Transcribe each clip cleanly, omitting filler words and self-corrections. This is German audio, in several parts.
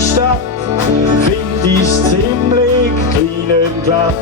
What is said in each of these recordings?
Stadt find ich ziemlich klein und glatt.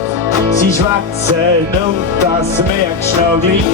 Sie schwätzen und das merkst du noch gleich.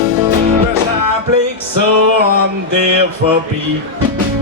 Der Blick so an dir vorbei.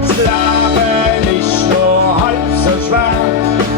Das Leben ist noch halb so schwer,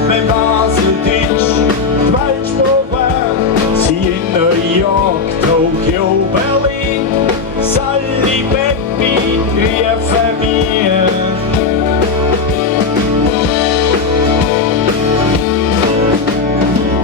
wenn Baseldeutsch die Weltsprache wär. Sie in New York, Tokio, Berlin, Sally, Baby, riefen mir.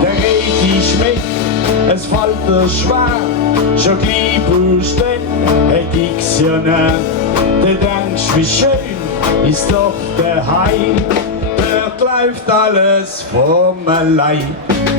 Der red ich mit, es fällt dir schwer, schon gleich brauchst du ein Diktionär. Du denkst, wie schön ist doch daheim, dort läuft alles vom allein.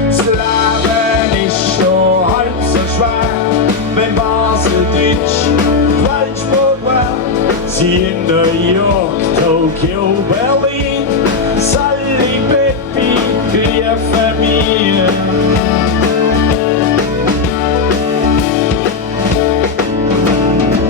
Das Leben ist schon halb so schwer, wenn Baseldeutsch die Weltsprache wär. Sie in New York, Tokio, Berlin, Sally, Baby, riefen mir.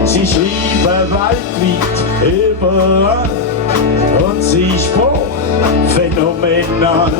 Sie schreiben weltweit überall und sie Spruch phänomenal,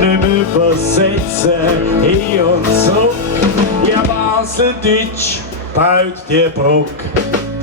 nicht übersetzen, hin und zurück. Ja, Baseldeutsch baut die Brücke.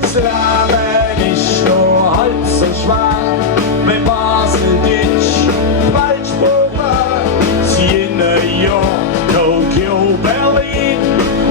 Das Leben ist noch halb so schwer, wenn Baseldeutsch die Weltsprache wär. Sie in New York, Tokio, Berlin,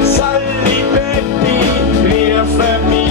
Sally, Baby, riefen mir.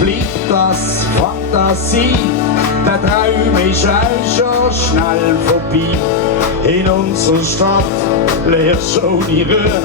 Bleibt das Fantasie, der Traum ist auch schon schnell vorbei. In unserer Stadt lernst du ohne Ruhe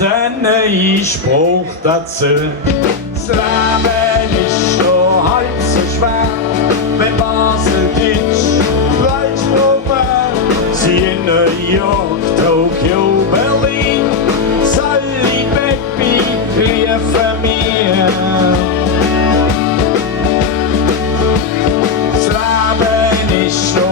ein neuen Spruch dazu. Das Leben